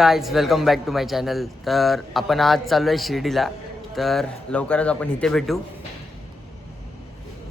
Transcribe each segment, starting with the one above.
Guys welcome back to my channel. तर आपण आज चाललो आहे शिर्डीला. तर लवकरच आपण इथे भेटू.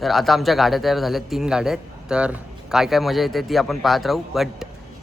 तर आता आमच्या गाड्या तयार झाल्या, 3 गाड्या आहेत. तर काय काय मजा येते ती आपण पाहत राहू. बट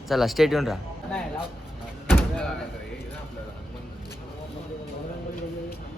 चला स्टे ट्यून राहा.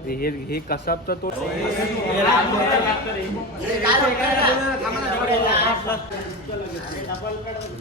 हे कसा तो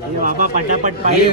बाबा पटापट पाहिजे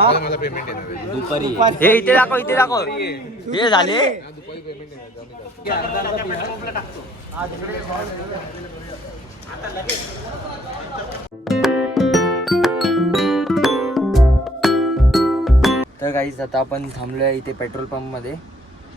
मला पेमेंट येणार दुपारी. हे इथे दाखव, इथे दाखव. हे झाले दुपारी पेमेंट तर गाईज आता आपण थांबलो आहे इथे पेट्रोल पंपमध्ये.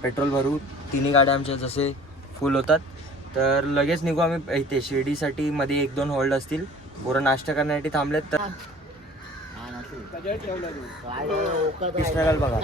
पेट्रोल भरू. 3 गाड्या आमच्या जसे फुल होतात तर लगेच निघू आम्ही इथे शिर्डीसाठी. मध्ये 1-2 होल्ड असतील. पोरं नाश्ता करण्यासाठी थांबलेत. तर पिस्टल बघा.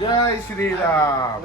जय श्रीराम.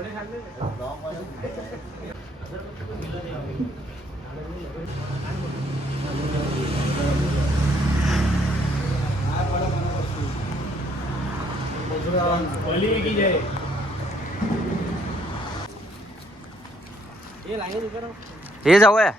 हे जाऊया.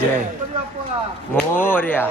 जय मोरया.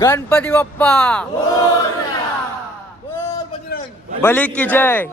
गणपती बाप्पा बली की जय.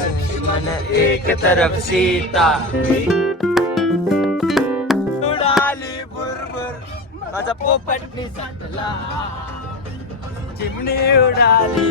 लक्ष्मण एक तरफ सीता. उडाली बुरबुर माझा पोपट निसटला. चिमणी उडाली.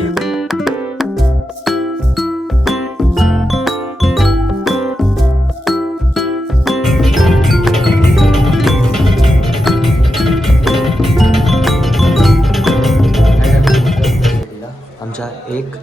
आमच्या 1,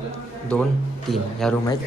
2, 3 या रूम आहेत.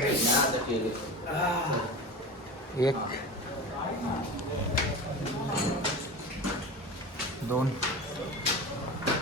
1, 2,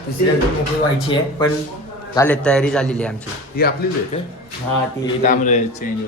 तिसरी मोकळी व्हायची आहे पण झाले. तयारी झालेली आहे आमची. ही आपलीच आहे का? हा ती चेंज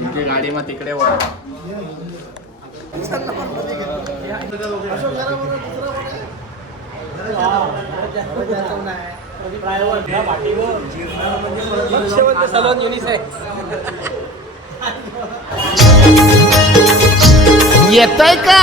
होते गाडी मग तिकडे येतोय का?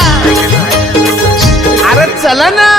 अरे चला ना.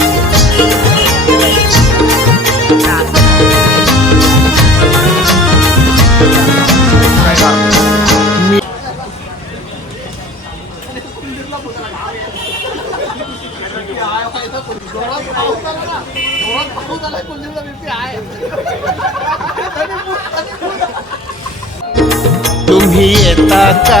तुम्ही येता का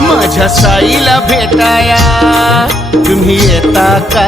माझ्या साईला भेटाया? तुम्ही येता का?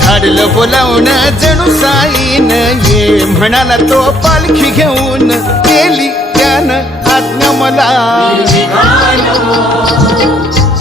धाडलं बोलावणं जणू साईन ये म्हणाला तो पालखी घेऊन. केली त्यानं आज्ञा मला.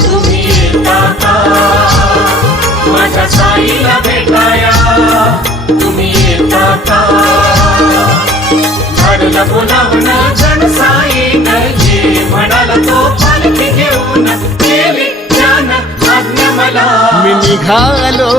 तुम्ही येता का माझ्या साईला भेटाया? तुम्ही येता का? झाडला बोलावणं जण साईन ये म्हणाला तो पालखी घेऊन. केली त्यानं आज्ञा मला. मी निघालो